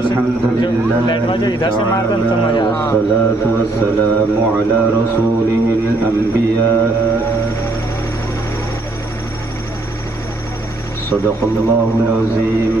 الحمد لله والصلاة والسلام على رسوله الأنبياء صدق الله العظيم.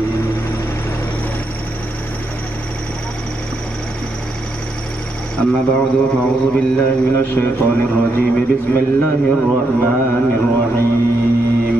أما بعد فأعوذ بالله من الشيطان الرجيم. بسم الله الرحمن الرحيم.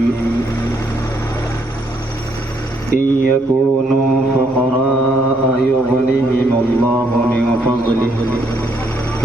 إن يكونوا فقراء يغنهم الله من فضله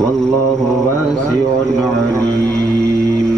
والله واسع عليم.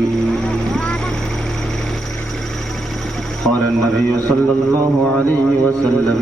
قال النبي صلى الله عليه وسلم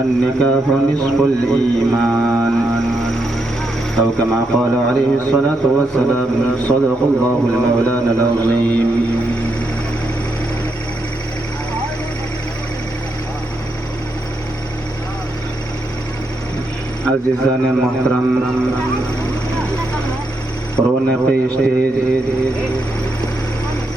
النكاح نصف الإيمان أو كما قال عليه الصلاة والسلام. صدق الله المولانا العظيم. عزیزان محترم، رونق اسٹیج،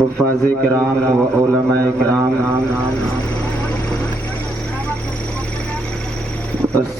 حفاظ کرام و علماء کرام،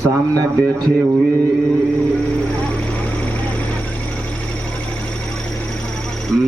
سامنے بیٹھے ہوئے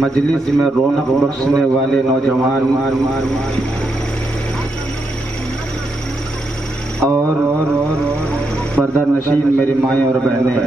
مجلس میں رونق بخشنے والے نوجوان اور پردہ نشین میری مائیں اور بہنیں،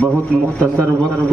بہت مختصر وقت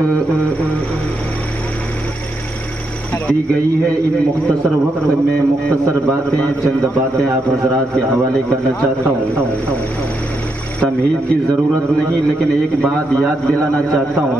دی گئی ہے. ان مختصر وقت میں مختصر باتیں، چند باتیں آپ حضرات کے حوالے کرنا چاہتا ہوں. تمہید کی ضرورت نہیں، لیکن ایک بات یاد دلانا چاہتا ہوں.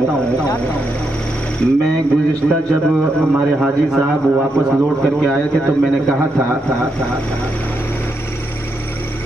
میں گزشتہ جب ہمارے حاجی صاحب واپس لوٹ کر کے آئے تھے تو میں نے کہا تھا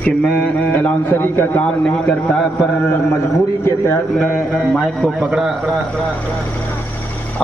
کہ میں اعلان سری کا کام نہیں کرتا، پر مجبوری کے تحت میں مائک کو پکڑا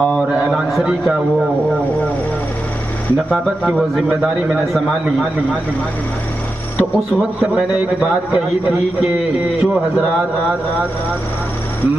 اور اعلان سری کا وہ نقابت کی وہ ذمہ داری میں نے سنبھالی. تو اس وقت میں نے ایک بات کہی تھی کہ جو حضرات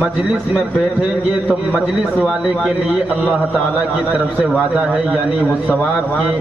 مجلس میں بیٹھیں گے تو مجلس والے کے لیے اللہ تعالیٰ کی طرف سے وعدہ ہے، یعنی وہ ثواب کی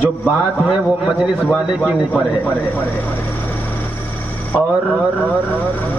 جو بات ہے وہ مجلس والے کے اوپر ہے. اور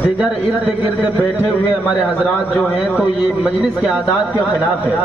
دیگر ارد گرد بیٹھے ہوئے ہمارے حضرات جو ہیں تو یہ مجلس کے عادات کے خلاف ہے،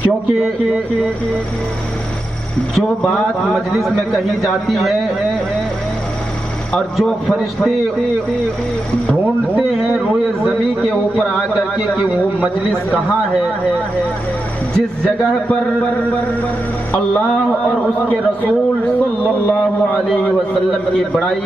کیونکہ جو بات مجلس میں کہی جاتی ہے اور جو فرشتے ڈھونڈتے ہیں روئے زمین کے اوپر آ کر کے کہ وہ مجلس کہاں ہے، جس جگہ پر اللہ اور اس کے رسول صلی اللہ علیہ وسلم کی بڑائی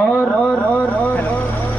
اور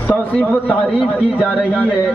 توصیف و تعریف کی جا رہی ہے،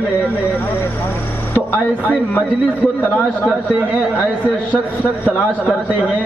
تو ایسے مجلس کو تلاش کرتے ہیں، ایسے شخص تلاش کرتے ہیں.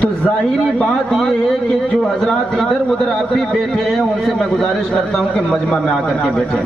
تو ظاہری بات یہ ہے کہ جو حضرات ادھر ادھر اب بھی بیٹھے ہیں ان سے میں گزارش کرتا ہوں کہ مجمع میں آ کر کے بیٹھیں.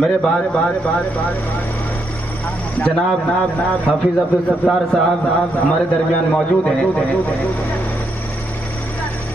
میرے بعد جناب حافظ عبدالستار صاحب ہمارے درمیان موجود ہیں،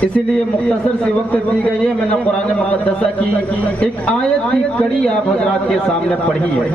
اسی لیے مختصر سی وقت دی گئی ہے. میں نے قرآن مقدسہ کی ایک آیت کی کڑی آپ حضرات کے سامنے پڑھی ہے،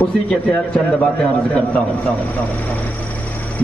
اسی کے تحت چند باتیں عرض کرتا ہوں.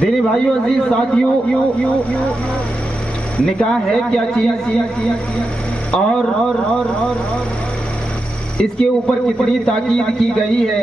دینی بھائیو، عزیز ساتھیو، نکاح ہے کیا چیز اور اس کے اوپر کتنی تاکید کی گئی ہے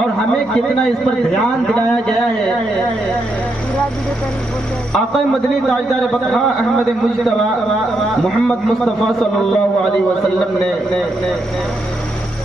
اور ہمیں کتنا اس پر دھیان دلایا گیا ہے. آقا مدنی تاجدار بطحہ احمد مجتبی محمد مصطفیٰ صلی اللہ علیہ وسلم نے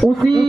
اسی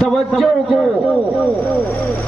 توجہ کو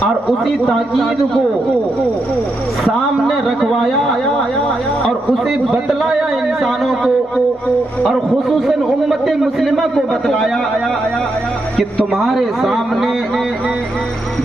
اور اسی تاکید کو سامنے رکھوایا اور اسے بتلایا انسانوں کو، اور خصوصاً امت مسلمہ کو بتلایا کہ تمہارے سامنے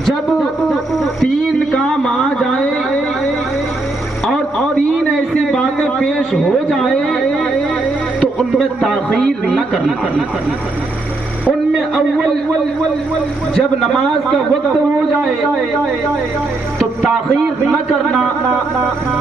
جب تین کام آ جائے اور تین ایسی باتیں پیش ہو جائے تو ان میں تاخیر نہ کرنا. ان میں اول جب نماز کا وقت ہو جائے تو تاخیر نہ کرنا،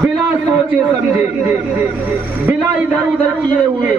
بلا سوچے سمجھے، بلا ادھر ادھر کیے ہوئے،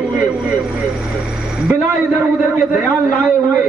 بلا ادھر ادھر کے دھیان لائے ہوئے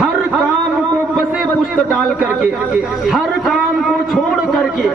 ہر کام کو پسے پشت ڈال کر کے، ہر کام کو چھوڑ کر کے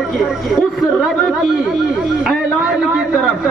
اس رب کی اعلان کی طرف،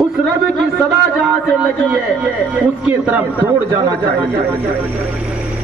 اس رب کی صدا جہاں سے لگی ہے اس کی طرف دوڑ جانا چاہیے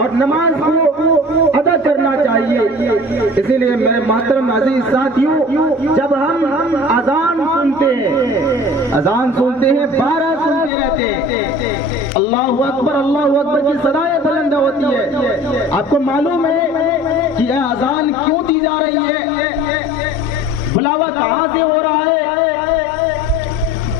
اور نماز کو ادا کرنا چاہیے۔ اسی لیے میرے محترم عزیز ساتھیوں، جب ہم اذان سنتے ہیں، اذان سنتے ہیں، 12 سنتے رہتے ہیں، اللہ اکبر اللہ اکبر کی صدائیں بلند ہوتی ہے۔ آپ کو معلوم ہے کہ یہ اذان کیوں دی جا رہی ہے؟ بلاوا کہاں سے ہو رہا ہے؟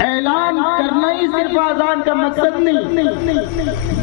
اعلان کرنا ہی صرف اذان کا مقصد نہیں،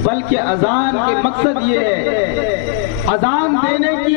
بلکہ اذان کے مقصد یہ ہے، اذان دینے کی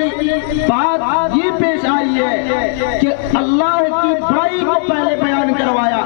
بات یہ پیش آئی ہے کہ اللہ کی بڑائی کو پہلے بیان کروایا،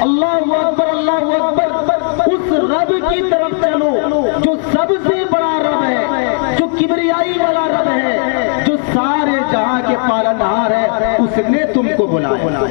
اللہ اکبر اس رب کی طرف چلو جو سب سے بڑا رب ہے، جو کبریائی والا رب ہے، جو سارے جہاں کے پالنہار ہے، اس نے تم کو بلایا۔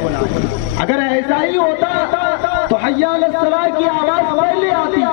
اگر ایسا ہی ہوتا تو حی علی الصلاۃ کی آواز پہلے آتی،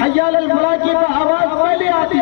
حی علی الفلاح کی آواز پہلے آتی،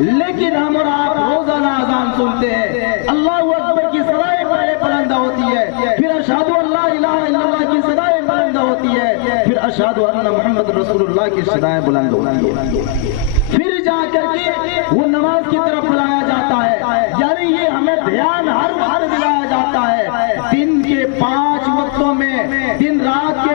لیکن ہم اور آپ روزانہ اذان سنتے ہیں، اللہ اکبر کی صدائیں پہلے بلند ہوتی ہے، پھر اشہد ان لا الہ الا اللہ کی صدائیں بلند ہوتی ہے، پھر اشہد ان محمد رسول اللہ کی صدائیں بلند ہوتی ہے، پھر جا کر کے وہ نماز کی طرف بلایا جاتا ہے۔ یعنی یہ ہمیں دھیان ہر وقت دلایا جاتا ہے، دن کے 5 وقتوں میں، دن رات کے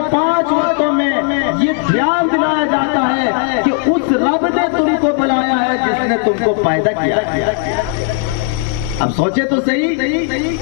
5 وقتوں میں یہ دھیان دلایا جاتا ہے کہ اس رب نے تم کو بلایا ہے جس نے تم کو پیدا کیا ہے۔ اب سوچے تو صحیح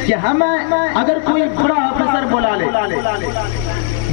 کہ ہم اگر کوئی بڑا افسر بلا لے،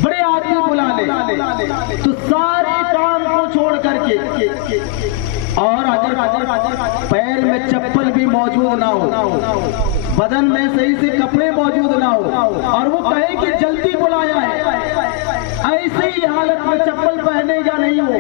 بڑے آدمی بلا لے، تو سارے کام کو چھوڑ کر کے، اور اگر پیر میں چپل بھی موجود نہ ہو، بدن میں صحیح سے کپڑے موجود نہ ہو، اور وہ کہے کہ جلدی بلایا ہے، ایسے ہی حالت میں چپل پہنے گا نہیں ہو،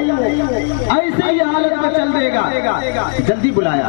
ایسے ہی حالت میں چل دے گا، جلدی بلایا۔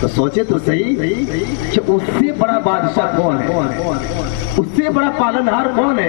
تو سوچے تو صحیح کہ اس سے بڑا بادشاہ کون ہے، اس سے بڑا پالنہار کون ہے،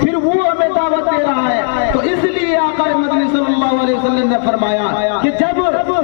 پھر وہ ہمیں دعوت دے رہا ہے۔ تو اس لیے آقا مدنی صلی اللہ علیہ وسلم نے فرمایا کہ جب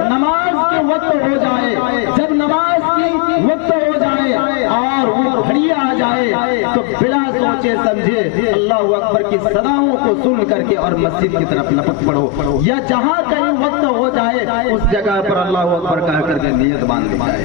نماز کے وقت ہو جائے، جب نماز کی وقت ہو جائے اور وہ گھڑی آ جائے تو بلا سوچے سمجھے اللہ اکبر کی صداؤں کو سن کر کے اور مسجد کی طرف لپک پڑو، یا جہاں کہیں وقت ہو جائے اس جگہ پر اللہ اکبر کہہ کر کے نیت باندھ لی جائے۔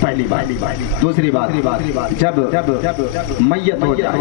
پہلی بات۔ دوسری بات، جب میت ہو جائے،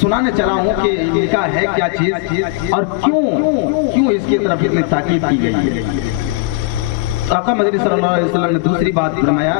سنانے چلا ہوں کہ نکاح ہے کیا چیز اور کیوں اس کی طرف اتنی تاکید کی گئی ہے۔ آقا مدنی صلی اللہ علیہ وسلم نے دوسری بات فرمایا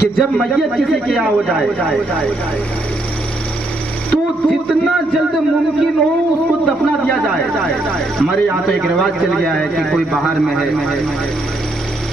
کہ جب میت کسی کے یہاں ہو جائے تو جتنا جلد ممکن ہو اس کو دفنا دیا جائے۔ ہمارے یہاں تو ایک رواج چل گیا ہے کہ کوئی باہر میں ہے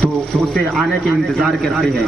تو اسے آنے کے انتظار کرتے ہیں،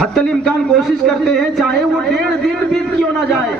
حتی الامکان کوشش کرتے ہیں چاہے وہ 1.5 دن بیت کیوں نہ جائے،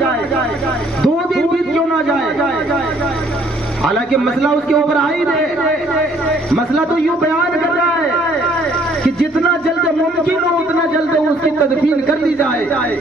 2 دن بیت کیوں نہ جائے، حالانکہ مسئلہ اس کے اوپر عائد ہے۔ مسئلہ تو یوں بیان کر رہا ہے کہ جتنا جلد ممکن ہو اتنا جلد اس کی تدفین کر دی جائے،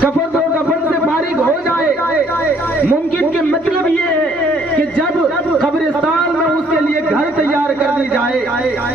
کفن تو کفن سے فارغ ہو جائے۔ ممکن کے مطلب یہ ہے کہ جب قبرستان میں اس کے لیے گھر تیار کر دی جائے،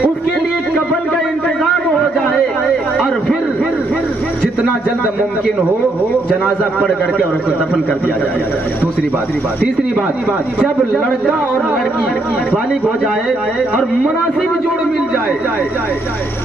اس کے لیے کفن کا انتظام ہو جائے، اور پھر جتنا جلد ممکن ہو جنازہ پڑھ کر کے اور اس کو دفن کر دیا جائے۔ دوسری بات۔ تیسری بات، جب لڑکا اور لڑکی بالغ ہو جائے اور مناسب جوڑ مل جائے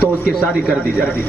تو اس کی شادی کر دی جائے۔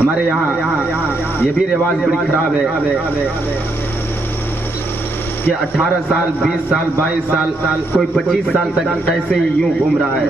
ہمارے یہاں یہ بھی رواج بڑی خراب ہے کہ 18 سال 20 سال 22 سال کوئی 25 سال تک ایسے ہی یوں گھوم رہا ہے،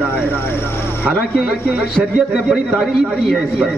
حالانکہ شریعت نے بڑی تاکید کی ہے اس پر۔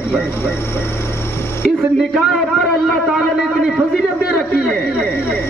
اس نکاح پر اللہ تعالیٰ نے اتنی فضیلت دے رکھی ہے۔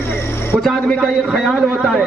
کچھ آدمی کا یہ خیال ہوتا ہے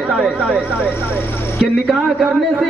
کہ نکاح کرنے سے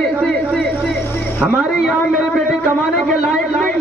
ہمارے یہاں میرے بیٹے کمانے کے لائق نہیں،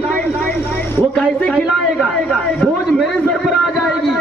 وہ کیسے کھلائے گا، بوجھ میرے سر پر آ جائے گی،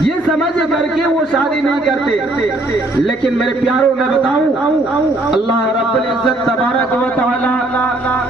یہ سمجھ کر کے وہ شادی نہیں کرتے۔ لیکن میرے پیاروں میں بتاؤں، اللہ رب العزت تبارک و تعالی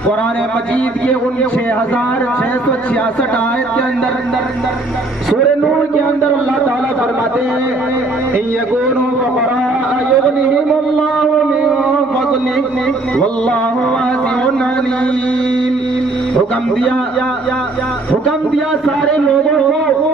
قرآن مجید کے ان 6666 آیت کے اندر سورہ نور کے اندر اللہ تعالیٰ فرماتے ہیں، ان یکونوا يغنيهم الله من فضله والله واسع عليم. حکم دیا سارے لوگوں کو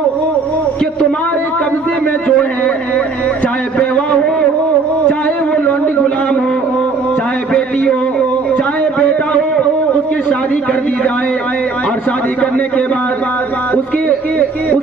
کہ تمہارے قبضے میں جو ہے، چاہے بیوہ ہو، چاہے وہ لونڈی غلام ہو، چاہے بیٹی ہو، چاہے بیٹا ہو، اس کی شادی کر دی جائے، اور شادی کرنے کے بعد اس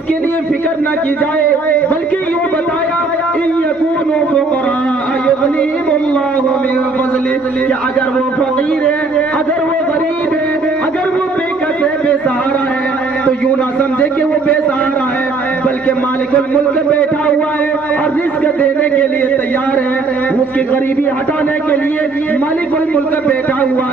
کے لیے فکر نہ کی جائے، بلکہ یوں بتایا ان یکونوا فقراء یغنیہم اللہ من فضلہ، کہ اگر وہ فقیر ہے، اگر وہ غریب ہے، اگر وہ بے کس ہے، بے سہارا ہے، تو یوں نہ سمجھے کہ وہ بے سہارا ہے، بلکہ مالک الملک بیٹھا ہوا ہے اور رزق دینے کے لیے تیار ہے، اس کی غریبی ہٹانے کے لیے مالک الملک بیٹھا ہوا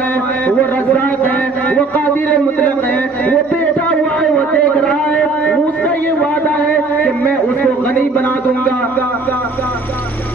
ہے، وہ رزاق ہے، وہ قادر مطلق ہے، وہ بیٹھا ہوا ہے، وہ دیکھ رہا ہے، اس کا یہ وعدہ ہے کہ میں اس کو غنی بنا دوں گا،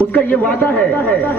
اس کا یہ وعدہ ہے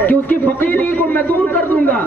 کہ اس کی فقیری کو میں دور کر دوں گا،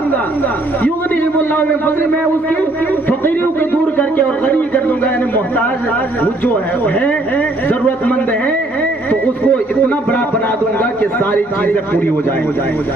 یغنیہم اللہ من فضلہ، میں اس کی فقیریوں کو دور کر کے اور غنی کر دوں گا، یعنی محتاج جو ہے ضرورت مند ہے تو اس کو اتنا بڑا بنا دوں گا کہ ساری چیزیں پوری ہو جائیں.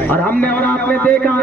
اور ہم نے اور آپ نے دیکھا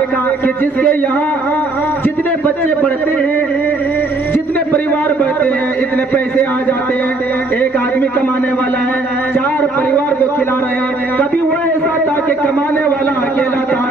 کہ جس کے یہاں جتنے بچے پڑھتے ہیں، جتنے پریوار بڑھتے ہیں، اتنے پیسے آ جاتے ہیں، ایک آدمی کمانے والا ہے، 4 پریوار کو کھلا رہے ہیں، کبھی وہ ایسا تھا کہ کمانے والا اکیلا تھا،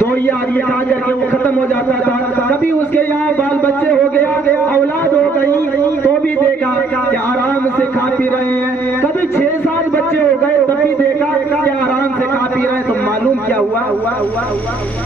2 ہی آدمی کھا کر کے وہ ختم ہو جاتا تھا، کبھی اس کے یہاں بال بچے ہو گئے، اولاد ہو گئی، تو بھی دیکھا کہ آرام سے کھا پی رہے ہیں، کبھی 6-7 بچے ہو گئے تب بھی دیکھا کہ آرام سے کھا پی رہے ہیں. تو معلوم کیا ہوا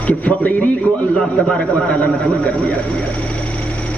کہ فقیری کو اللہ تبارک و تعالیٰ نے دور کر دیا.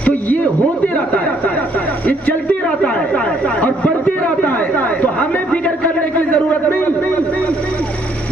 تو یہ ہوتے رہتا ہے، یہ چلتے رہتا ہے اور بڑھتے رہتا ہے، تو ہمیں فکر کرنے کی ضرورت نہیں،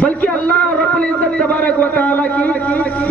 بلکہ اللہ رب العزت تبارک و تعالیٰ کی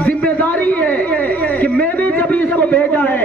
ذمہ داری ہے کہ میں نے جب اس کو بھیجا ہے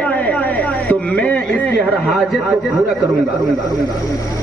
تو میں اس کی ہر حاجت کو پورا کروں گا.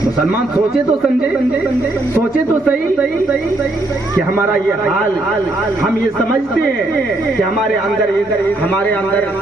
مسلمان سوچے تو سمجھے، سوچے تو صحیح کہ ہمارا یہ حال، ہم یہ سمجھتے ہیں کہ ہمارے اندر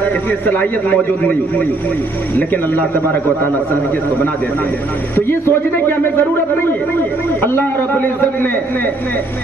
اتنی صلاحیت موجود نہیں، لیکن اللہ تبارک و تعالیٰ صلاحیت کو بنا دیتے ہیں. تو یہ سوچنے کی ہمیں ضرورت نہیں ہے. اللہ رب العزت نے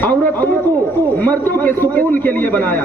عورتوں کو مردوں کے سکون کے لیے بنایا.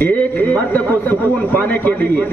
ایک مرد کو سکون پانے کے لیے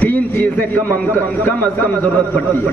3 چیزیں کم از کم ضرورت پڑتی ہے.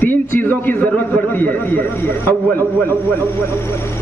تین چیزوں کی ضرورت پڑتی ہے. اول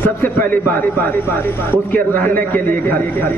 سب سے پہلی بات اس کے رہنے کے لیے گھر،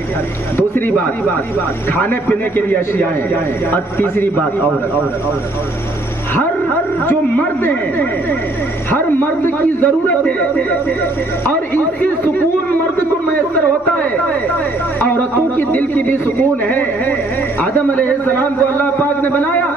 دوسری بات کھانے پینے کے لیے اشیاء، اور تیسری بات عورت. ہر جو مرد ہیں، ہر مرد کی ضرورت ہے اور اس کی سکون مرد کو میسر ہوتا ہے. عورتوں کی دل کی بھی سکون ہے. آدم علیہ السلام کو اللہ پاک نے بنایا،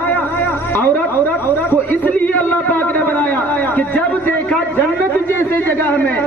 عورت کو اس لیے اللہ پاک نے بنایا کہ جب دیکھا جنت جیسے جگہ میں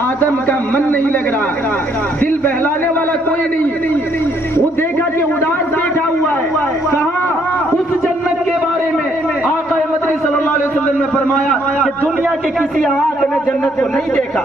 آدم کا من نہیں لگ رہا، دل بہلانے والا کوئی نہیں، وہ دیکھا کہ اداس بیٹھا ہوا ہے. کہا اس جنت کے بارے میں آقا مدنی صلی اللہ علیہ وسلم نے فرمایا کہ دنیا کے کسی آنکھ نے جنت کو نہیں دیکھا،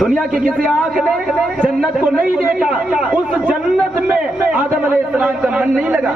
دنیا کی کسی آنکھ نے جنت کو نہیں دیکھا. اس جنت میں آدم علیہ السلام کا من نہیں لگا،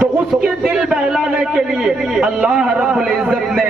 تو اس کے دل بہلانے کے لیے اللہ رب العزت نے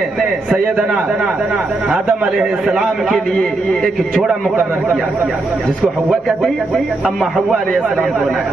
سیدنا آدم علیہ السلام کے لیے ایک جوڑا مقرر کیا جس کو حوا کہتے ہیں. اما حوا علیہ السلام کو بنایا،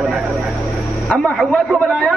اما حوا کو بنایا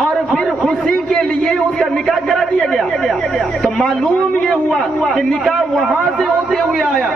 اور پھر اسی کے لیے اس کا نکاح کرا دیا گیا. تو معلوم یہ ہوا کہ نکاح وہاں سے ہوتے ہوئے آیا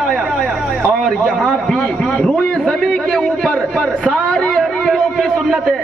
اور یہاں بھی روئے زمین کے اوپر سارے انبیاء کی سنت ہے،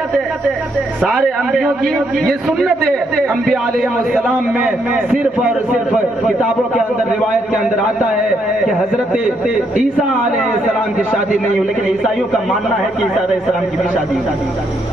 سارے انبیاء کی یہ سنت ہے. انبیاء علیہ السلام میں صرف اور صرف کتابوں کے اندر، روایت کے اندر آتا ہے کہ حضرت عیسیٰ علیہ السلام کی شادی نہیں ہوئی، لیکن عیسائیوں کا ماننا ہے کہ عیسیٰ علیہ السلام کی بھی شادی ہوئی.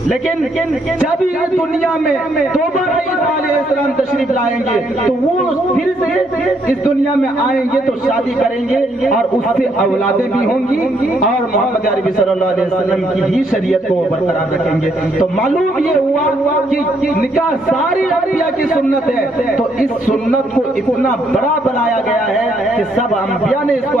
لیکن جب یہ دنیا میں دوبارہ عیسیٰ علیہ السلام تشریف لائیں گے تو وہ پھر سے اس دنیا میں آئیں گے تو شادی کریں گے اور اس سے اولادیں بھی ہوں گی اور محمد عربی صلی اللہ علیہ وسلم کی ہی شریعت کو برقرار رکھیں گے۔ تو معلوم یہ ہوا کہ نکاح ساری انبیاء کی سنت ہے، تو اس سنت کو اتنا بڑا بنایا گیا ہے کہ سب انبیاء نے اس کو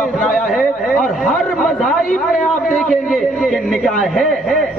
اپنایا ہے، اور ہر مذہب میں آپ دیکھیں گے کہ نکاح ہے،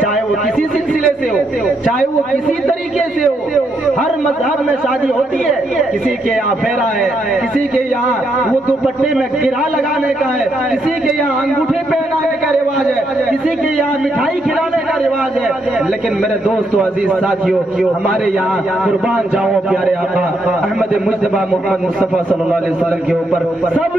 چاہے وہ کسی سلسلے سے ہو، چاہے وہ کسی طریقے سے ہو، ہر مذہب میں شادی ہوتی ہے۔ کسی کے یہاں پھیرا ہے، کسی کے یہاں وہ دوپٹے میں گرہ لگانے کا ہے، کسی کے یہاں انگوٹھے پہنانے کا رواج ہے، کسی کے یہاں مٹھائی کھلانے کا رواج ہے، لیکن میرے دوستو عزیز ساتھیوں، ہمارے یہاں قربان جاؤں پیارے آقا احمد مجتبیٰ محمد مصطفیٰ صلی اللہ علیہ وسلم کے اوپر سب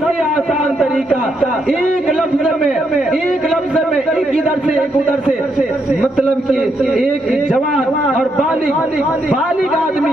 سے آسان طریقہ ایک لفظ میں ایک ادھر سے ایک ادھر سے، مطلب کہ ایک جوان اور بالغ آدمی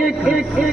ایک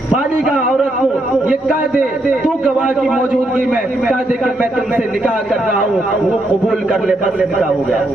بالغ عورت کو یہ کہہ دے، تو گواہ کی موجودگی میں کہہ دے کہ میں تم سے نکاح کر رہا ہوں، وہ قبول کر لے، بس نکاح ہو گیا۔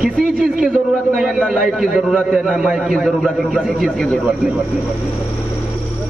کسی چیز کی ضرورت نہیں ہے، نہ لائٹ کی ضرورت ہے، نہ مائک کی ضرورت ہے، کسی چیز کی ضرورت نہیں۔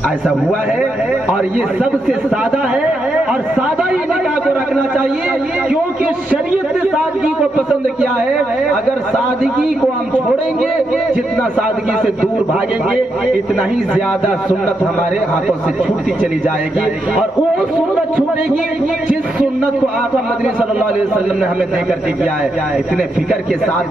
ایسا ہوا ہے اور یہ سب سے سادہ ہے، اور سادہ ہی نکاح کو رکھنا چاہیے، کیونکہ شریعت نے سادگی کو پسند کیا ہے۔ اگر سادگی کو ہم چھوڑیں گے، جتنا سادگی سے دور بھاگیں گے، اتنا ہی زیادہ سنت ہمارے ہاتھوں سے چھوٹتی چلی جائے گی، اور وہ سنت چھوٹے گی جس سنت کو آقا مدنی صلی اللہ علیہ وسلم نے ہمیں دے کر کے کیا ہے، اتنے فکر کے ساتھ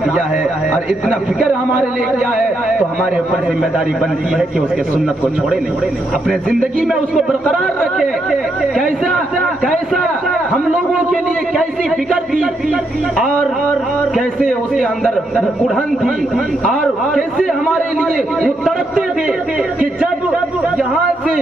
دیا ہے، اور اتنا فکر ہمارے لیے کیا ہے، تو ہمارے اوپر ذمہ داری بنتی ہے کہ اس کے سنت کو چھوڑے نہیں، اپنے زندگی میں اس کو برقرار رکھے۔ کیسا ہم لوگوں کے لیے کیسی فکر تھی، اور کیسے اس کے اندر اڑھن تھی، اور کیسے ہمارے لیے وہ تڑپتے تھے کہ جب یہاں سے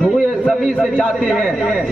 روئے زمین سے جاتے ہیں،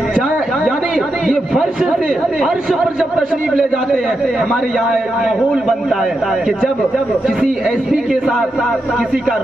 یعنی یہ فرش سے عرش پر جب تشریف لے جاتے ہیں، ہمارے یہاں ایک ماحول بنتا ہے کہ جب کسی ایس پی کے ساتھ کسی کا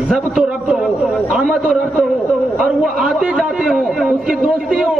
ضبط و ربط ہو، آمد و رفت ہو، اور وہ آتے جاتے ہوں، اس کی دوستی ہو،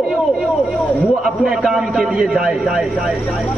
وہ اپنے کام کے لیے جائے۔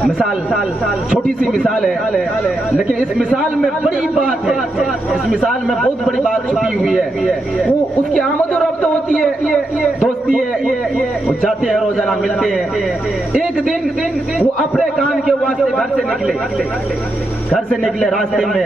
مثال چھوٹی سی مثال ہے، لیکن اس مثال میں بڑی بات ہے، اس مثال میں بہت بڑی بات چھپی ہوئی ہے۔ وہ اس کی آمد و رفت ہوتی ہے، دوستی ہے، وہ جاتے ہیں، روزانہ ملتے ہیں۔ ایک دن وہ اپنے کام کے واسطے گھر سے نکلے، راستے میں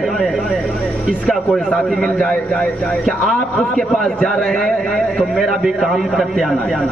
اس کا کوئی ساتھی مل جائے، کیا آپ اس کے پاس جا رہے ہیں تو میرا بھی کام کرتے آنا۔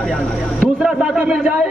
دوسرا ساتھی مل جائے،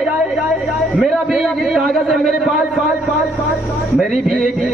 میرا بھی کاغذ ہے میرے پاس، میری بھی ایک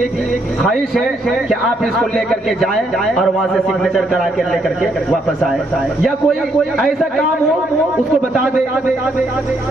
خواہش ہے کہ آپ اس کو لے کر کے جائیں اور وہاں سے سگنیچر کرا کے لے کر کے واپس آئے، یا کوئی ایسا کام ہو اس کو بتا دے،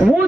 وہ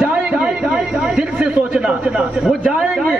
جائیں گے، دل سے سوچنا، وہ جائیں گے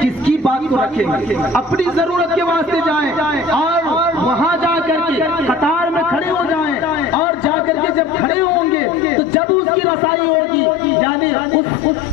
کس کی بات کو رکھیں گے، اپنی ضرورت کے واسطے جائیں، اور وہاں جا کر کے قطار میں کھڑے ہو جائیں، اور جا کر کے جب کھڑے ہوں گے تو جب اس کی رسائی ہوگی، یعنی اس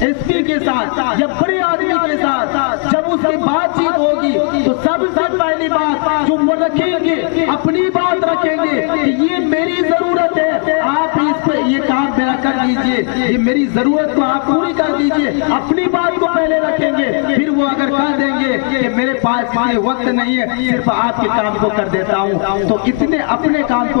ایس پی کے ساتھ یا بڑے آدمی کے ساتھ جب اس کی بات چیت ہوگی، تو سب سے پہلی بات جو وہ رکھیں گے، اپنی بات رکھیں گے کہ یہ میری ضرورت ہے، آپ اس پہ یہ کام میرا کر لیجئے، یہ میری ضرورت کو آپ پوری کر دیجئے، اپنی بات کو پہلے رکھیں گے۔ پھر وہ اگر کہہ دیں گے کہ میرے پاس وقت نہیں ہے، صرف آپ کے کام کو کر دیتا ہوں، تو اتنے اپنے کام کو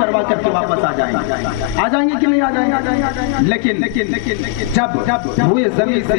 کروا کر کے واپس آ جائیں گے کہ نہیں آ جائیں گے؟ لیکن جب ہوئے زمین سے،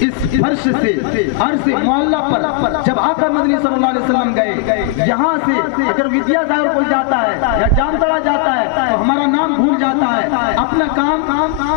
اس فرش سے، عرض معلّہ پر جب آقا مدنی صلی اللہ علیہ وسلم گئے، یہاں سے اگر ودیا ساگر کوئی جاتا ہے یا جامتڑا جاتا ہے تو ہمارا نام بھول جاتا ہے، اپنا کام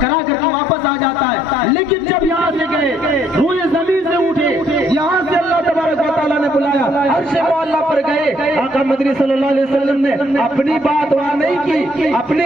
کرا کر کے واپس آ جاتا ہے، لیکن جب یہاں سے گئے، روئے زمین سے اٹھے، یہاں سے اللہ تبارک و تعالیٰ نے بلایا، عرش معلّہ پر گئے، آقا مدنی صلی اللہ علیہ وسلم نے اپنی بات وہاں نہیں کی، اپنے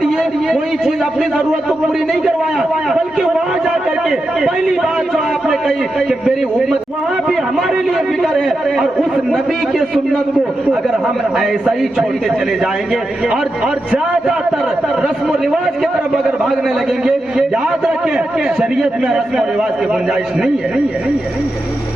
لیے کوئی چیز، اپنی ضرورت کو پوری نہیں کروایا، بلکہ وہاں جا کر کے پہلی بات جو آپ نے کہی کہ میری امت، وہاں بھی ہمارے لیے فکر ہے، اور اس نبی کے سنت کو اگر ہم ایسا ہی چھوڑتے چلے جائیں گے اور زیادہ تر رسم و رواج کی طرف اگر بھاگنے لگیں گے، یاد رکھیں شریعت میں رسم و رواج کی گنجائش نہیں ہے،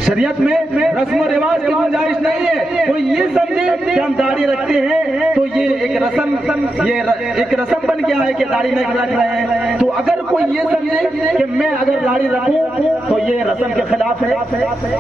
شریعت میں رسم و رواج کی گنجائش نہیں ہے۔ کوئی یہ سمجھے کہ ہم داڑھی رکھتے ہیں تو یہ ایک ایک رسم بن گیا ہے کہ داڑھی نہیں رکھ رہے ہیں. تو اگر کوئی یہ سمجھے کہ میں اگر داڑھی رکھوں تو یہ رسم کے خلاف ہے.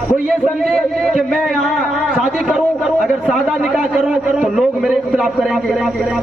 کوئی یہ سمجھے کہ میں یہاں شادی کروں اگر سادہ نکاح کروں تو لوگ میرے اختلاف کریں گے.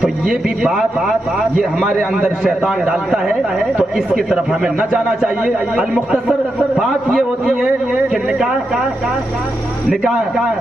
تو یہ بھی بات یہ ہمارے اندر شیطان ڈالتا ہے. تو اس کی طرف ہمیں نہ جانا چاہیے. المختصر بات یہ ہوتی ہے کہ نکاح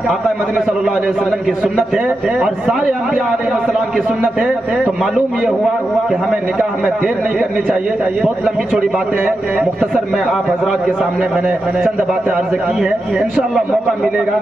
آقا مدنی صلی اللہ علیہ وسلم کی سنت ہے اور سارے انبیاء علیہ السلام کی سنت ہے. تو معلوم یہ ہوا کہ ہمیں نکاح میں دیر نہیں کرنی چاہیے. بہت لمبی چوڑی باتیں ہیں, مختصر میں آپ حضرات کے سامنے میں نے چند باتیں عرض کی ہیں. انشاءاللہ موقع ملے گا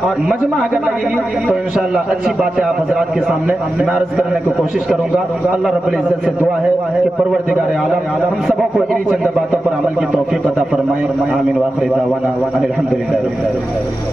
اور مجمع اگر لگے گی تو انشاءاللہ اچھی باتیں آپ حضرات کے سامنے میں عرض کرنے کی کوشش کروں گا. اللہ رب العزت سے دعا ہے کہ پروردگار عالم ہم سبوں کو انہی چند باتوں پر عمل کی توفیق عطا فرمائے. آمین. وآخر دعوانا الحمدللہ.